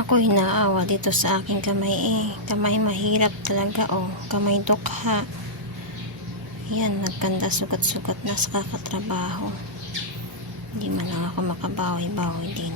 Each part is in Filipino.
Ako inaawa dito sa aking kamay Kamay mahirap talaga Kamay dukha. Yan, nagkanda sugat-sugat na sa kakatrabaho. Hindi man lang ako makabawi-bawi din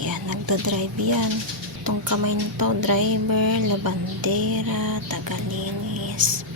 Yan, nagdadrive yan. Itong kamay nito, driver, labandera, tagalinis,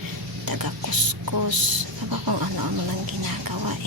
taga-kuskus. Aba kung ano-ano lang ginagawa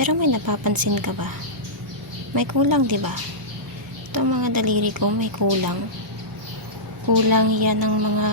Pero may napapansin ka ba? May kulang, di ba? Itong mga daliri ko may kulang. Kulang yan ng mga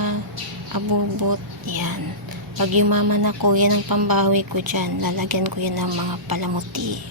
abubot. Yan. Pag yumaman ako, yan ang pambawi ko dyan. Lalagyan ko yan ng mga palamuti.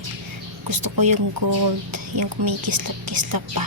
Gusto ko yung gold. Yung kumikislap-kislap pa.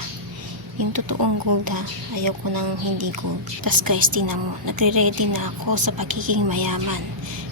Yung totoong gold ha. Ayaw ko ng hindi gold. Tas guys, tingnan mo. Nagre-ready na ako sa pagiging mayaman.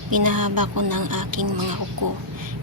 Pinahaba ko ng aking mga kuko.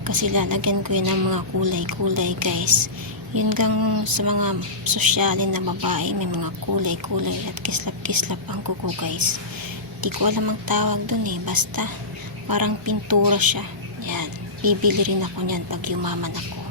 Kasi lalagyan ko yan ng mga kulay-kulay guys. Yun gang sa mga sosyalin na babae, may mga kulay-kulay at kislap-kislap ang kuko guys. Di ko alam ang tawag dun basta parang pintura siya. Yan, bibili rin ako nyan pag yumaman ako.